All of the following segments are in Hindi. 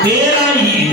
तेरा ही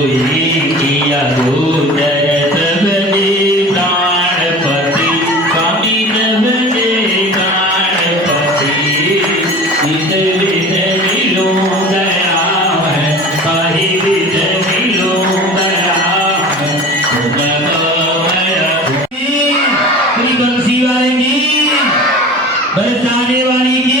बरसाने वाली की,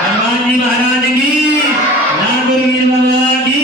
हनुमान जी महाराज की, नागुरुवीर भगवान की,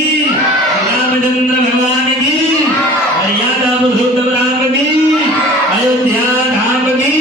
रामचंद्र भगवान की, मर्यादा पुरुषोत्तम राम की, अयोध्या धाम की,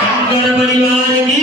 शंकर परिवार की,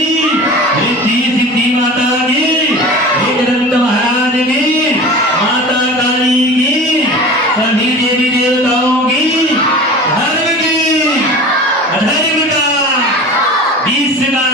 रिद्धि सिद्धि माता की, विक्रांत महाराज की, माता काली की, सभी देवी देवताओं की, धर्म की, अधर्म का, विष का,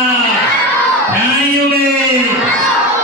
प्राणियों में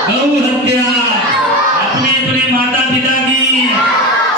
गौ हत्या, अपने अपने माता पिता की,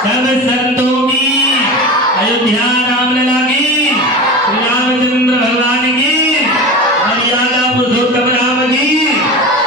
सब संतों की, अयोध्या रामलला की, श्री रामचंद्र भगवान की, मर्यादा पुरुषोत्तम राम की,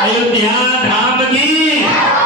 अयोध्या धाम की,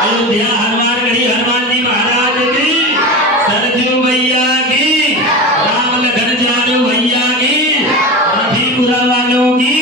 अयोध्या हनुमानगढ़ी हनुमान जी महाराज की, सरजू भैया की, राम लखन चारू भैया की, रफीपुरा वालों की,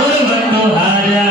और बंधु हारा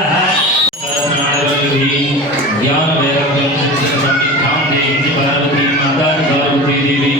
ज्ञान वैराग्यम सिद्धि धाम देवी पार्वती माता पार्वती देवी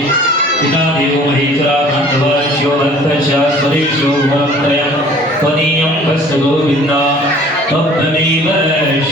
पिता देवो महेश्वरा बांधवा शिव भक्तशा स्वदेशो भक्तया त्वदीयं भक्त गोविंदा तत्त्वमेव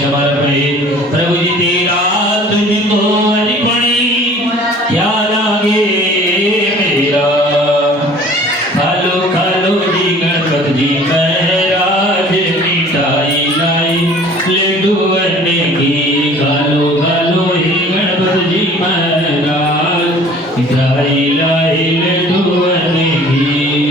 समर्पये प्रभु जी तेरा तुझको